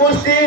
গোষ্ঠী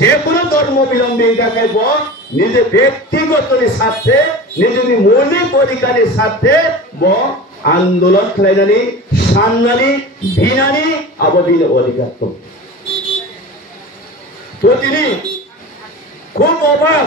যে কোনো ধর্মাবলম্বী দেখাইব নিজে ব্যক্তিগত স্বার্থে নিজের মৌলিক অধিকারের স্বার্থে আন্দোলন খেলাইনানি সান্নানি ভিনানি আবদিন অধিকার তো তিনি খুব অবাক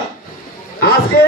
আজকে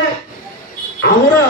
আমরা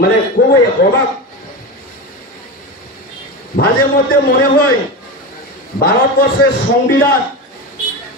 মানে খুবই অবাক মাঝে মধ্যে মনে হয় ভারতবর্ষের সংবিধান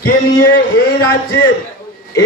কে নিয়ে এই রাজ্যের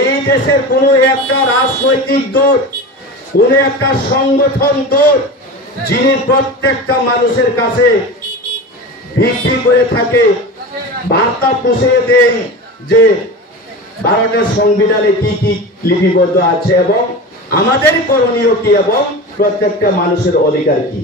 এই দেশের কোনো একটা রাজনৈতিক দল কোন একটা সংগঠন দল যিনি প্রত্যেকটা মানুষের কাছে বিক্রি করে থাকে বার্তা পৌঁছে দেন যে ভারতের সংবিধানে কি কি লিপিবদ্ধ আছে এবং আমাদের করণীয় কি এবং প্রত্যেকটা মানুষের অধিকার কি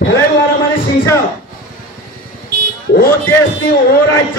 ফেলাই মারামারি সিংসা ও দেশ নি ও রাজ্য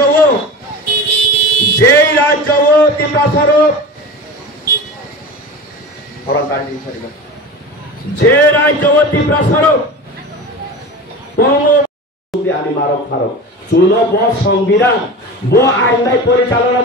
যেই রাজ্য তীব্রাসর যে রাজ্য তীব্রাসর আমি মারক ফারক চুল সংবিধান আইন পরিচালনা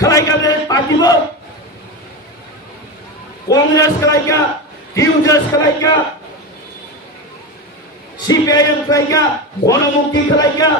খেলাই পাঠিব কংগ্রেস খেলাইকা টিউজার্স খেলাইকা সিপিআইএম খেলাইকা গণমুক্তি খেলাইকা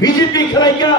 বিজেপি খেলাইকা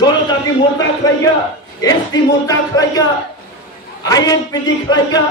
জনজাতি মোর্চা খেলাইকা এসটি মোর্চা খেলাইকা আইএনপিটি খেলাইকা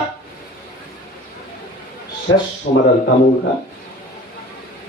শেষ সমাধান তামুলখা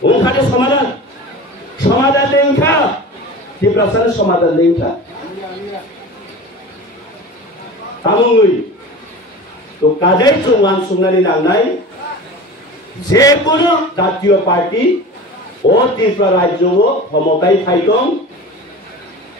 ওখানে সমাধান লেখা তীব্রাসনের সমাধান লেখা তামুই তো কাজেই চৌমান সুনানি নাংনাই যে কোনো জাতীয় পার্টি ও ত্রিপুরা রাজ্য ক্ষমতায় থাইকং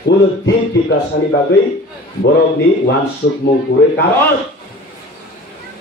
কোন দিন তীব্রাসানি বাগৈ বরংনি ওয়ান সুক মুখ করে কারণ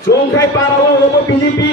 চৌখাই পারাও হবো বিজেপি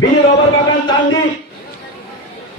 বিনি রবার বাগান টান্ডি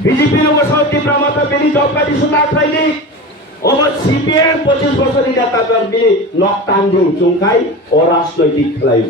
বিজেপি লোকসভা ত্রিপুরা মাতা বেনি জবকারি সুতা খাইনি ওমা সিপিএম 25 বছর নেতা বিনি নক টান্ডি চৌখাই ও রাজনৈতিক খেলাই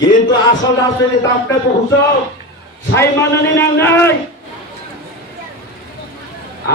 কিন্তু আসল রাজনৈতিক আপনি বহুসব সাই মানানি নাই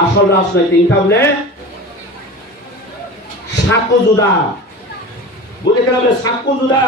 আসল রাজনৈতিক কামলে সাকু জুদা বুঝে গেল সাকু জুদা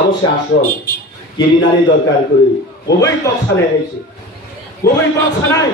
অবশ্যই আসল কিরিনারি দরকার করে কবই পক্ষানে হয়েছে কবই পক্ষানায়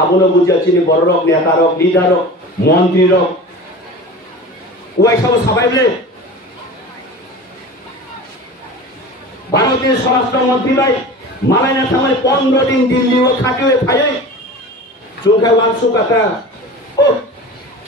আবুলো বুঝাচ্ছিনি বড় রক নেতা রক লিডার রক মন্ত্রী রক ওই সব সবাইলে ভারতের স্বরাষ্ট্রমন্ত্রী ভাই মালাইনা থামায় 15 দিন দিল্লি ও খাটে খাই চোখায় মাংসু কাকা ও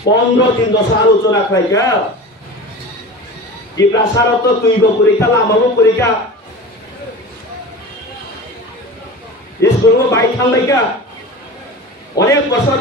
15 দিন দশ আলোচনা খাইকা তীব্রাসারত তুইব পরীক্ষা লামাবো পরীক্ষা স্কুল বাইক থামলাইকা অনেক বছর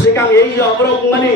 সেখান এই যে অবরক মানে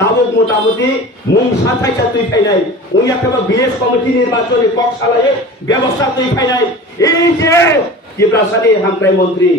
তাবক মোটামুটি মুখ সাথাইছা তুই খাই নাই উনি একটা বিএস কমিটি নির্বাচনী পক্ষালয়ে ব্যবস্থা তুই খাই নাই এই যে তীব্রাসানি হামপ্রাই মন্ত্রী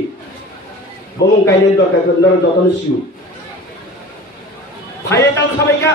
বমুং কাইনের দরকার যতন শিউ ভাইয়ে তাও সবাইকা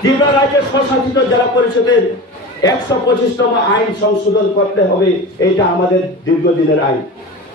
ত্রিপুরা রাজ্যের স্বশাসিত জেলা পরিষদের 125তম আইন সংশোধন করতে হবে এটা আমাদের দীর্ঘদিনের আইন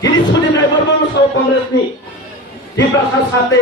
তিনি ছুটি নাই বলবেন সব কংগ্রেস নি ত্রিপুরার সাথে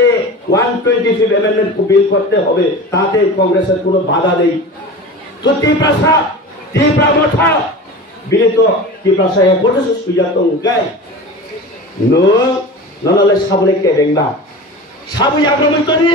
125 অ্যামেন্ডমেন্ট বিল করতে হবে তাতে কংগ্রেসের কোনো বাধা নেই তো ত্রিপুরা মঠা বিলিত ত্রিপুরা এক বছর সুজাত গায় নো নলে সাবলে কে বেংবা সাবুই আক্রমণ করি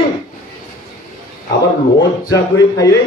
আবার লজ্জা করে খাইয়ে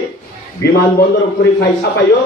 বিমানবন্দর করে খাই ছাপাইও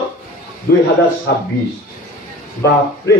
2026 বাপরে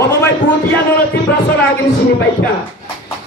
অবাই পুতিয়া নলে ত্রিপুরা আগে চিনি পাইছা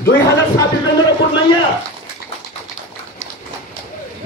2026 বেন্দর পড়লাইয়া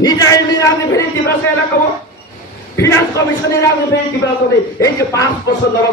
নিজাই আগে ফেরি ত্রিপুরা এলাকা ফিনান্স কমিশনের আগে ফেরি ত্রিপুরা এই যে 5 বছর ধরে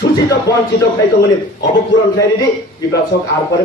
সূচিত বঞ্চিত খাইতো মানে অবপূরণ খাইরে দি ত্রিপুরা আর পরে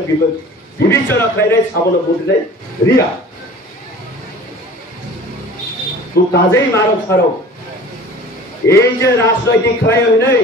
বিবেচনা খাইরে সাবল বুঝলে রিয়া তো কাজেই মারক ফারক এই যে রাজনৈতিক খেলাই হয় নাই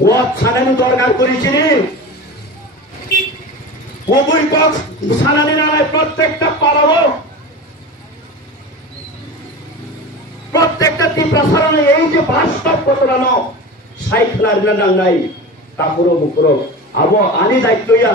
গোয়াত ছানানি দরকার করেছিনি কবুই পক্ষ ছানানি নালায় প্রত্যেকটা পালাবো প্রত্যেকটা টিপ্রাসারণে এই যে বাস্তব কতরানো সাইকেলার নাঙ্গাই তাপুরো বুকুরো আবো আনি দায়িত্বইয়া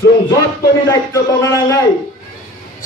जों যতনি দায়িত্ব তনা নাঙ্গাই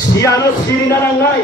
সিয়ানো সিরিনা নাঙ্গাই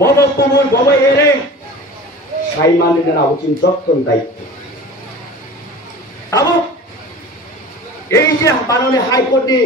বব কুমুর বব এরে সাইমানিনা আবচিন যতন দায়িত্ব আবো এই যে মাননীয় হাইকোর্টে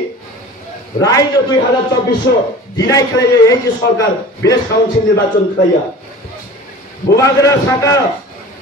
রায় 2024 দিনাই খেলে এই যে সরকার বিদেশ কাউন্সিল নির্বাচন খাইয়া বুমাগরা শাখা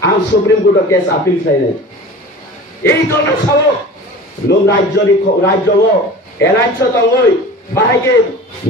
আং সুপ্রিম কোর্ট কেস আপিল খাইলে এই দলের সব লোক রাজ্য এলাইছ তঙ্গই বাহাইকে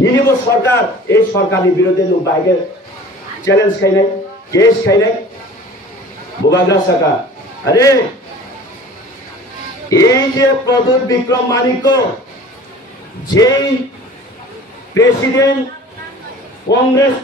নিনিব সরকার এই সরকারের বিরুদ্ধে লোক বাহাইকে চ্যালেঞ্জ খাইলে কেস খাইলে বুমাগরা শাখা আরে এই যে প্রদীপ বিক্রম মানিক যেই প্রেসিডেন্ট কংগ্রেস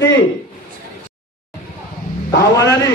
তাওয়ানানি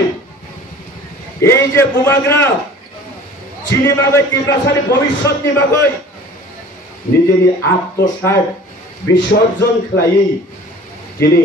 এই যে বুমাগরা চিনি বাগৈ টিপ্রাসানি ভবিষ্যৎ নিবাগৈ নিজের আত্মসাত বিসর্জন খেলাই তিনি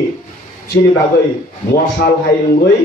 চিনি বাগৈ মশাল হাইরঙ্গই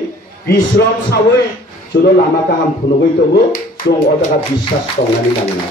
বিশ্রম সাবৈ শুধু লামা কাহাম ফুনগৈ তবু जों अजागा বিশ্বাস তংনানি নাঙ্গা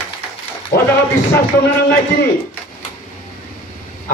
अजागा বিশ্বাস তংনানি নাঙ্গাই চিনি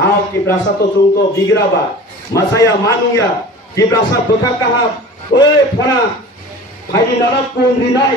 आव टिप्रासा तो जों तो बिग्राबा मासाया मानुया टिप्रासा बोखा काहा ओइ फना फाइनि नाना कुनरिनाय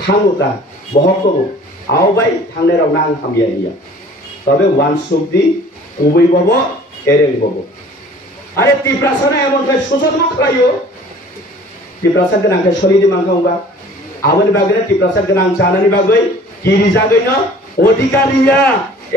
थांगुता बहकबो आवबाय थांनायाव नां हामियानिया तबे वान सुबदि उबै बबो एरें बबो आरे टिप्रासाना एमन काय सुजन खायो टिप्रासा गोनांखाय सलिदि मांखांबा आबनि बागै टिप्रासा गोनां जानानि बागै किरि जागैनो अधिकारिया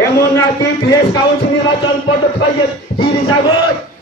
एमन नाकि प्लेस काउन्सिल निर्वाचन पद खाइए किरि जागै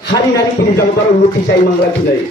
हारिनारि किरि जागै बारो लुखि चाइ मांग्रा फिनै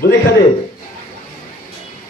बुझे खादे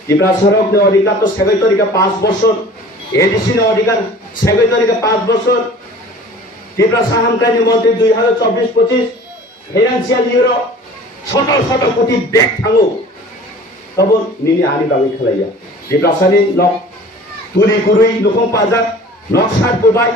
টিপ্রাসারক নে অধিকার তো সেগৈ তরিকা 5 বছর এডিসি নে অধিকার সেগৈ তরিকা 5 বছর টিপ্রাসা হামকানি মন্ত্রী 2024-25 ফাইনান্সিয়াল ইয়ার শত শত কোটি ব্যাগ থাঙ্গো তব নিনি আনি বাগৈ খেলাইয়া টিপ্রাসানি নক তুরি কুরুই নখং পাজাক নকশার কুবাই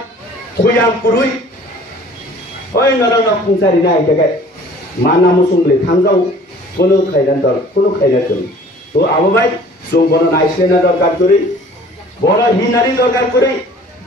খুয়াং কুরুই ওই নর নক ফুংসারি না আইটাকে মানা মুসুংলে থাंजाव কোনো খাইদান দর কোনো খাইনা চল তো আবাবাই जों बड़ नायस्लेना दरकार करी बड़ हिनारी दरकार करी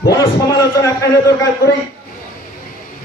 बड़ समालोचना खाइना दरकार करी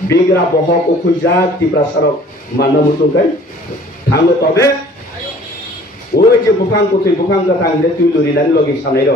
बिग्रा बहक खुजा टिप्रासारक मानना मुतुंखाय थांगो तबे ओइ जे बुफां कुथै बुफां का थांले तुइ लुरिनानै लगि सानाय र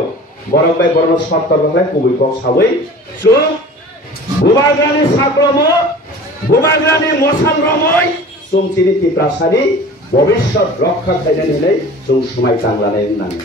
बरक बाय बरन सत्तर बखलाय कुबै कक सावै जों बुबाग्रानि साक्रम बुबाग्रानि मसान रमय जों चिनि टिप्रासारि भविष्यत रक्षा खायनानै जों समाय चांलानाय नाङो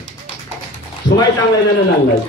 समाय चांलायनानै नांनाय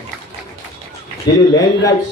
दिनै ল্যান্ড রাইটস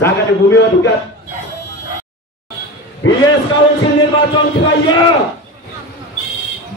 জায়গাতে ভূমি অধিকার ভিলেজ কাউন্সিল নির্বাচন খাইয়া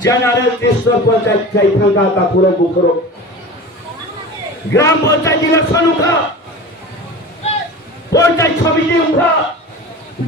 জেনারেল টেস্টর পঞ্চায়েত খাই থাকা কাপুরো বুকুরো গ্রাম পঞ্চায়েত ইলেকশন উঠা পঞ্চায়েত সমিতি উঠা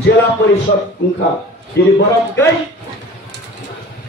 জেলা পরিষদ উঠা তিনি বরফ গাই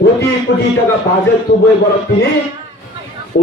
কোটি কোটি টাকা বাজেট তুবই বরফ তিনি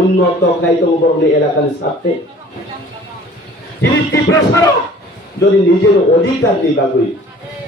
উন্নত খাইতো বরফ এলাকার স্বার্থে তিনি টিপ্রাসারক যদি নিজের অধিকার দিবাগৈ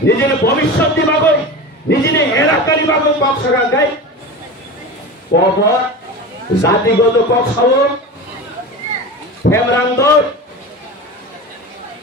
নিজের ভবিষ্যৎ দিবাগৈ নিজের এলাকা দিবাগৈ পক্ষা গাই কব জাতিগত পক্ষাও ফেমরান্দর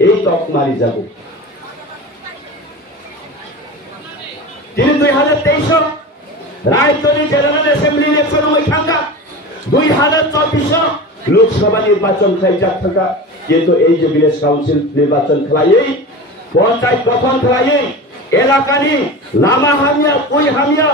এই তক মারি যাব তিনি 2023 রায়চৌধুরী জেনারেল অ্যাসেম্বলি ইলেকশন ওই থাকা 2024 লোকসভা নির্বাচন খাই যা থাকা কিন্তু এই যে ভিলেজ কাউন্সিল নির্বাচন খেলাই পঞ্চায়েত গঠন খেলাই এলাকানি লামা হামিয়া কই হামিয়া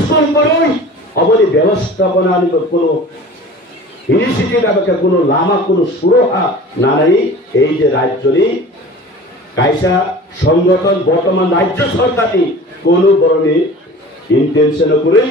স্কুল করুই অবধি ব্যবস্থাপনা কোনো ইনিশিয়েটিভ আবেকে কোনো লামা কোনো সুরহা নানাই এই যে রাজ্যনি কাইসা সংগঠন বর্তমান রাজ্য সরকারি কোনো বরণে ইন্টেনশন করে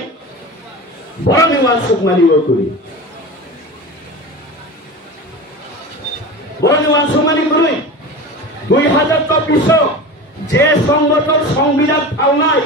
বরণে মানসুক মানিব করি বরণে মানসুক মানি করি 2024 যে সংগঠন সংবিধান ফাউনাই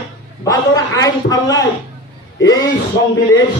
বাদরা আইন ফাউনাই এই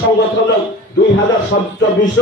সংগঠন 2024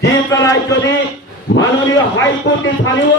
ত্রিপুরা রাজ্যে মাননীয় হাইকোর্টে থানিব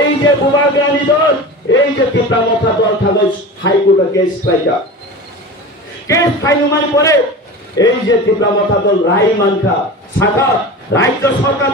এই যে বুবাগ্রানি দল এই যে ত্রিপুরা মথা দল থাকবে হাইকোর্টের কেস খাইকা কেস ফাইনুমানি পরে এই যে ত্রিপুরা মথা দল রায় মানখা শাখা রাজ্য সরকার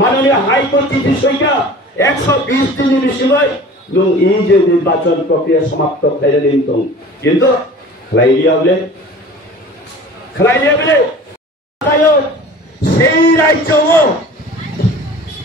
মাননীয় হাইকোর্ট চিঠি সইকা 120 দিনের সময় এবং এই যে নির্বাচন প্রক্রিয়া সমাপ্ত করে দিন কিন্তু খেলাইলিয়া বলে সেই রাজ্য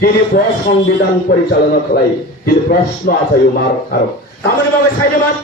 তিনি সংবিধান পরিচালনা করাই তিনি প্রশ্ন আছে মার কারো তামনি বাবা সাইডেমান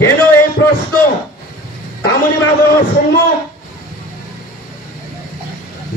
কেন এই প্রশ্ন তামনি বাবা সম্মুখ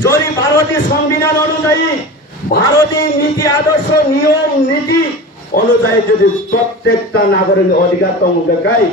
যদি ভারতীয় সংবিধান অনুযায়ী ভারতীয় নীতি আদর্শ নিয়ম নীতি অনুযায়ী যদি প্রত্যেকটা নাগরিক অধিকার দেখায়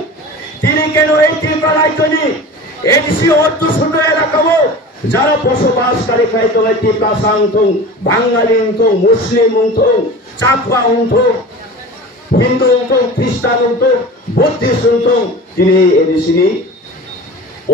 তিনি কেন এই ত্রিপুরা রাজ্য এডিসি অর্ধশূন্য এলাকা যারা বসবাসকারী খাইতলে ত্রিপুরা সাংথং বাঙালি উঠুং মুসলিম উঠুং চাকমা উঠুং হিন্দু উঠুং খ্রিস্টান উঠুং বুদ্ধিস্ট উঠুং তিনি এডিসি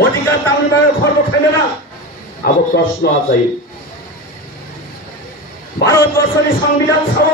অধিকার তামিলনাড়ুর খর্ব খাইলে না আবার প্রশ্ন আছে ভারতবর্ষের সংবিধান সহ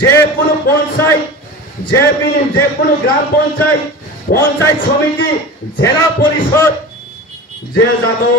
যে কোনো পঞ্চায়েত যে কোনো গ্রাম পঞ্চায়েত পঞ্চায়েত সমিতি জেলা পরিষদ যে জাগো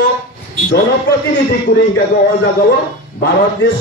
জনপ্রতিনিধি করি অজাগো ভারত দেশ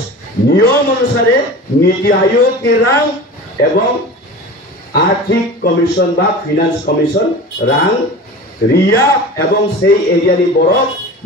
নিয়ম অনুসারে নীতি আয়োগ রাং এবং আর্থিক কমিশন বা ফিনান্স কমিশন রাং রিয়া এবং সেই এরিয়ানি বড়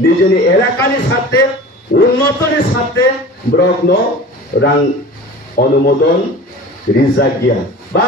নিজের এলাকার সাথে উন্নতর সাথে ব্রগ্ন রাং অনুমোদন রিজাগিয়া বা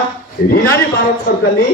রিনারি ভারত সরকারি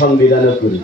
সংবিধানের করি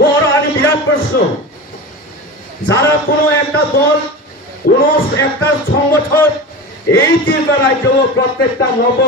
বড় আনি বিরাট প্রশ্ন যারা কোনো একটা দল কোন একটা সংগঠন এই ত্রিপুরা রাজ্য প্রত্যেকটা নব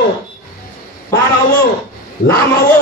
পাড়াও লামাও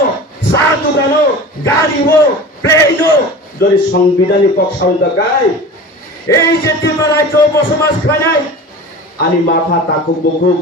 চা দোকানো গাড়িও প্লেনও যদি সংবিধানিক পক্ষাও দেখায় এই যে ত্রিপুরা রাজ্য বসবাস খায় আনি মাথা তাকুক বকুক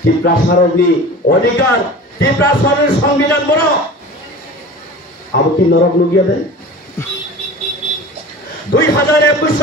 ত্রিপুরা সারণী অধিকার ত্রিপুরা সারণীর সংবিধান বড় আবার কি নরক লুকিয়ে দেয় 2021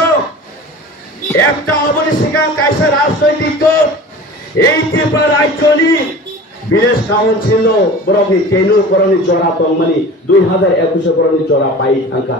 একটা অবনিশিকা কাইসা রাজনৈতিক দল এই ত্রিপুরা রাজ্য বিদেশ কাউন্সিল বরফি কেনুর করণী চড়া তংমানি 2021 করণী চড়া পাই থাকা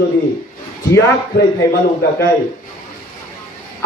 যদি জিয়াক খাই খাইমানো গাকাই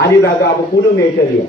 আলিবাগা আবু কুনো মেটেরিয়া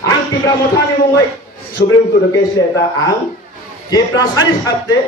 आं टिप्रा मथानि मुङै सुप्रीम कोर्ट केस लेता आं टिप्रासानि साथे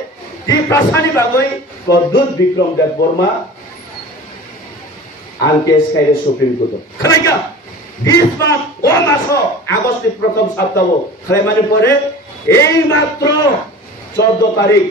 टिप्रासानि बागै कदुत विक्रम देव वर्मा आं केस खाइले सुप्रीम कोर्ट खलाइका 20 मास ओ मासो আগস্ট प्रथम सप्ताह खलाइमानि परे এই মাত্র 14 তারিখ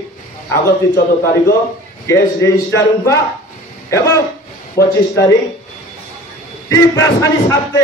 আগস্ট 14 তারিখ কেস রেজিস্টার উঠবা এবং 25 তারিখ টিপ্রাসানি সাথে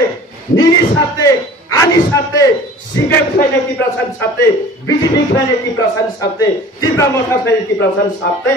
নিনি সাথে आदि साथे सीपीएम खाने की प्रशासन साथे बीजेपी खाने की प्रशासन साथे त्रिपुरा मथा खाने की प्रशासन साथे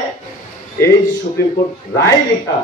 এই সুপ্রিম কোর্ট রায় লিখা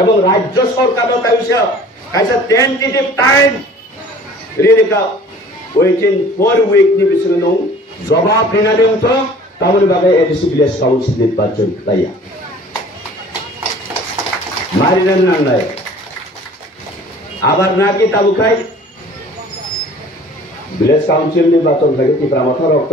এবং রাজ্য সরকারও কাইসা কাইসা টেন্টেটিভ টাইম রিলিকা ওয়েটিং 4 উইক নি বিসিনো নং জবাব দিনালে উঠো তামনি ভাবে এডিসি ভিলেজ কাউন্সিল নির্বাচন তাইয়া মারিনান নাই আবার নাকি তালুকাই ভিলেজ কাউন্সিল নির্বাচন থেকে ত্রিপুরা মথা রক্ত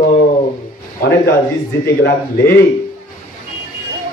অনেক জিতে গেলে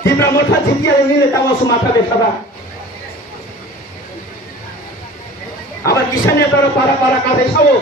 ত্রিপুরা মথা জিতিয়া নিলে তামাস মাথা বেসাদা আবার কিষানিয়া তোর পাড়া পাড়া কাজে খাবো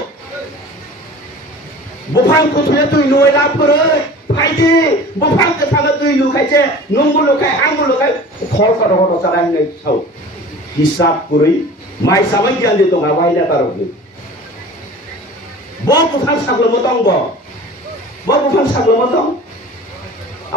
বুফাং কুথুলে তুই নয় লাভ করে ফাইদে বুফাং থাকা তুই লুকাইছে নঙ্গু লুকাই আঙ্গু লুকাই খরচা রকম চালাই নাই খাও হিসাব করে মাই সাবাই জ্ঞান দিত মাবাইনা তার বুফাং সাগর মতং বুফাং সাগর মতং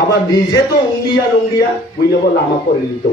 আবার নিজে তো উঙ্গিয়া বুঝলে লামা করে দিত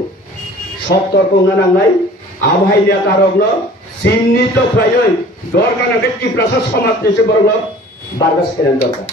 সতর্ক নাঙ্গাই আবহাইয়া কারক চিহ্নিত প্রায় দরকার ব্যক্তি প্রশাসন সমাজ দেশে বড় বারবার সেরেন দরকার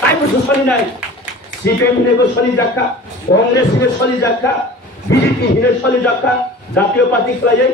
তাই বুঝতে চলি নাই সিপিএম হিনে চলি যাক্ষা কংগ্রেস হিনে চলি যাক্ষা বিজেপি হিনে চলি যাক্ষা জাতীয় পার্টি প্রায়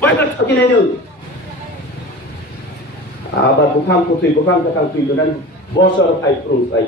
কয়টা ঠকি নাই আবার বুফাং দেখান তুই দেন বছর ফাই প্রুফাই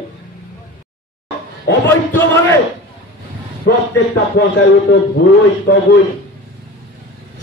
অবৈধভাবে প্রত্যেকটা পঞ্চায়েত বই তবই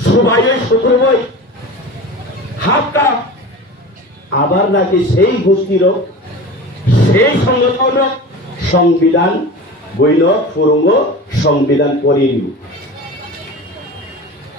সবাই শুক্র বই হাতটা আবার নাকি সেই গোষ্ঠীর সেই সংগঠন সংবিধান বইল ফুরুঙ্গ সংবিধান পড়িনি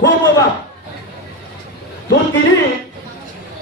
খুব অবাক তো তিনি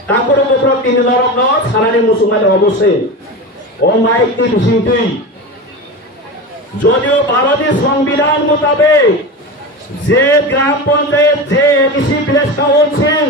তারপরে তিনি নরক সারানি মুসলমান অবশ্যই ও মাইকটি বিষয়টি যদিও ভারতের সংবিধান মোতাবেক যে গ্রাম পঞ্চায়েত যে এডিসি ভিলেজ কাউন্সিল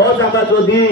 ও জায়গা যদি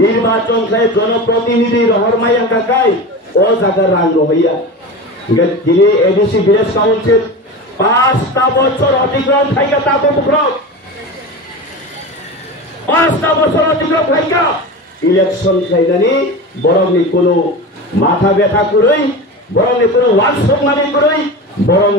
নির্বাচন খায় জনপ্রতিনিধি রহরমাইয়া কাকাই ও জায়গা রাঙ্গ হইয়া তিনি এডিসি ভিলেজ কাউন্সিল 5টা বছর অতিক্রম থাইকা তাকে মুখরক 5টা বছর অতিক্রম থাইকা ইলেকশন খাইলানি বরং কোনো মাথা ব্যথা করই বরং কোনো ওয়ার্কশপ মানে করই বরং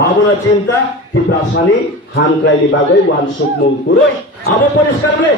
ভাবনা চিন্তা তীব্রাসানি হানক্রাইনি বাগৈ ওয়ার্কশপ মুখ করই আবার পরিষ্কার বলে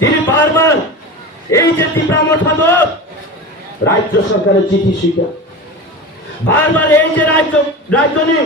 তিনি বারবার এই যে তীব্রা মঠাদর রাজ্য সরকারের চিঠি স্বীকার বারবার এই যে রাজধানী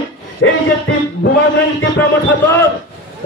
এই যে ভূভাগের তীব্রা মঠাদর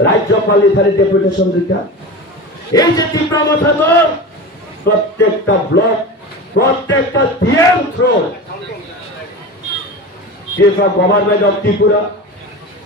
রাজ্যপাল ডেপুটেশন দিকা এই যে তীব্রা মঠাদর প্রত্যেকটা ব্লক প্রত্যেকটা DM through government of Tripura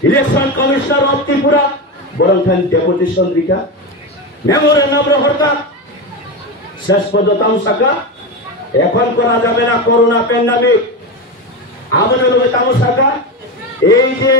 election commissioner of Tripura বরং ডেপুটেশন দিকা মেমোরেন্ডাম হরকা শেষ পর্যন্ত শাখা এখন করা যাবে না করোনা প্যান্ডামিক আমাদের লোকে তামু শাখা এই যে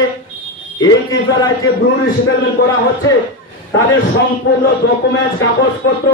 এই ত্রিপুরা রাজ্যে ব্রু রিসেটেলমেন্ট করা হচ্ছে তাদের সম্পূর্ণ ডকুমেন্টস কাগজপত্র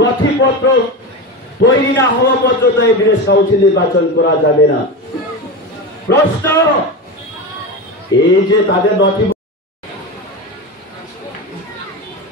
নথিপত্র তৈরি না হওয়া পর্যন্ত এই ভিলেজ কাউন্সিল নির্বাচন করা যাবে না প্রশ্ন এই যে তাদের নথি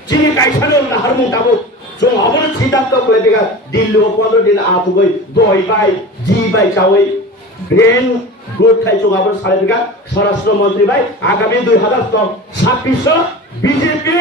চিনি কাইছানো না হারমু তাবো जों अबन सिद्धांत করে দেখা দিল্লি 15 दिन आफु गई गई बाई जी बाई चावई ब्रेन ग्रोथ खाइ जों अबन सारे দেখা স্বরাষ্ট্র মন্ত্রী ভাই আগামী 2026 বিজেপি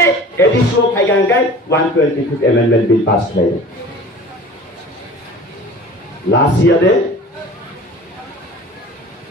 এডিশো খাইগাঙ্গাই 125th অ্যামেন্ডমেন্ট বিল পাস হয়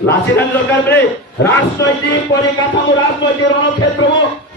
লাসিয়ান সরকার বলে রাজনৈতিক পরিকাঠামো রাজনৈতিক রণক্ষেত্র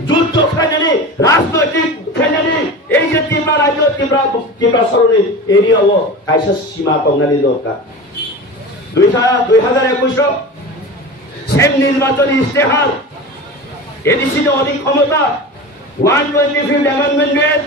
যুদ্ধ খাইনি রাজনৈতিক খাইনি এই যে তীব্রা রাজ্য তীব্রা সরণি এরিয়া ও কাইসা সীমা পাওনানি দরকার 2021 সেম নির্বাচনী ইশতেহার এডিসি অধিক ক্ষমতা 125th অ্যামেন্ডমেন্ট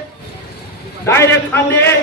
ডাইরেক্ট ফান্ডিং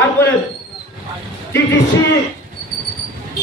আর পরে টিটিসি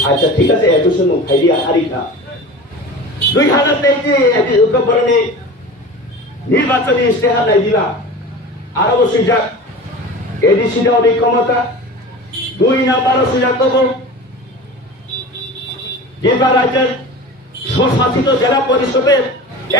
আচ্ছা ঠিক আছে এত শুনো খাইয়া হারিকা 2023 নির্বাচনী ইশতেহার নাই দিলা আর অবশ্যই যাক এডিসি অধিক ক্ষমতা 2 নাম্বার সুযোগ দেবো ত্রিপুরা রাজ্যের স্বশাসিত জেলা পরিষদের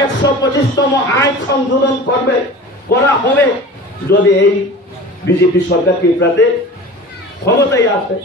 125তম আইন সংশোধন করা হবে যদি এই বিজেপি সরকার ত্রিপুরাতে ক্ষমতায় আসে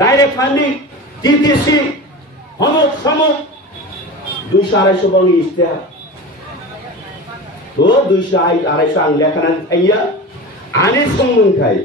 ডাইরেক্ট ফান্ডিং টিটিসি অমুক সমুক 200-250 বঙ্গি ইশতেহার তো 200-250 আং লেখানা খাইয়া আনি সংমুন খাই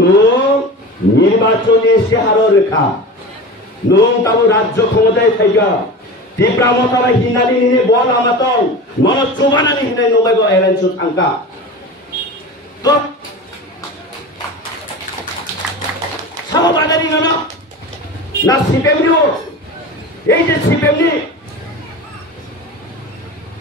নো নির্বাচনী ইশতেহার রেখা নো তাবো রাজ্য ক্ষমতায় থাইকা ত্রিপুরা মতারা হিনানি নিনে বল আমাতং নন চোবানানি হিনাই নবাইব এলাইছো থাঙ্কা তো সামবাদারি না সিপিএমনিও এই যে সিপিএমনি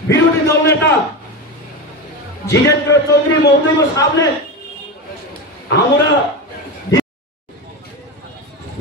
বিরোধী দল নেতা জিতেন্দ্র চৌধুরী মহোদয় সামনে আমরা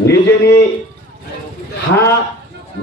নিজেনি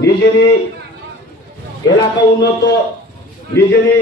নিজেনি এলাকা উন্নত নিজেনি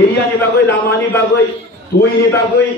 এরিয়া নিবাগই লামা নিবাগই তুই নিবাগই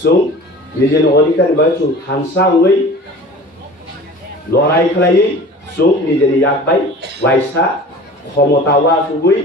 সুং নিজেনি অধিকার নিবাগই সুং খানসা উই লড়াই খালাই সুং নিজেনি ইয়াকবাই ওয়াইসা ক্ষমতাওয়া সুগুই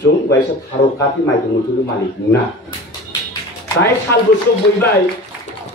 সুং ওয়াইসা থারকাতি মাইকে মুতুলু মালিক না তাই সাল বছর বইবাই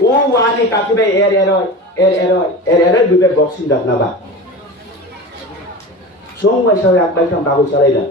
ও ওয়ানি কাকিবাই এর দুবে বক্সিং ডাকনা বা সুং ওয়াইসা ইয়াকবাই কাম বাবু চালাইনা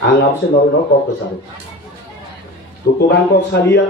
आं आपसे नर कक सारो तो गोबां कक सालिया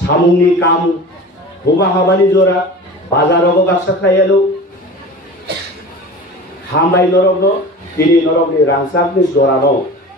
सामुंनि काम हुबा हाबानि जरा बाजारावबो बाक्सा खायालो हामबाय नरकनो तिनि नरकनि रांसाकनि जरानो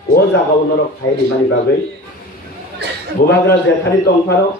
ओ जागाव नरक खायनि मानि बागै bubagra jekhani tongphano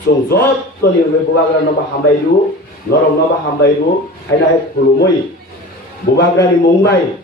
chung jottoni bubagra noba hambairu norong noba hambairu aina he khulumoi bubagra ni mumbai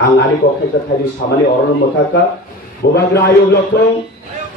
ang ari ko khaita thari samani oron mothaka bubagra ayub loktong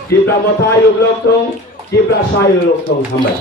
tipra motha ayub loktong tipra sayub loktong hambai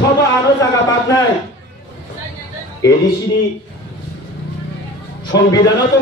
সবা আরো জায়গা বাদ নাই ADC সংবিধানও তো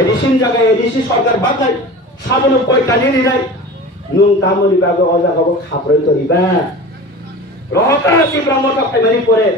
এডিসিন জায়গায় ADC সরকার বাদ নাই সামনে পয়কানি নাই নুন তামনি বাগে অজাগাবো খাপরে তরিবা রহতা চিব্রামতা ফাইমানি পরে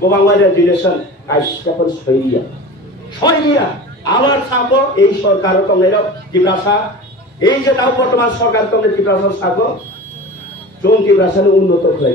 গোবাংবাদের ডিলেশন আইসকাপন সইয়া আবার ছাপো এই সরকারও তংলের চিব্রাসা এই যে তাও বর্তমান সরকার তংলে চিব্রাসা ছাপো চৌকি রাসায়ন উন্নত হয়ে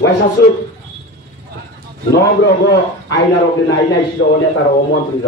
ওয়াইসাসুক নগ্রহ আইনার অগ্নি আইনাই ছিল নেতার মন্ত্রী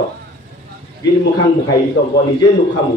বিল মুখাং মুখাই তো নিজে নুখামু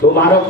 তো মারক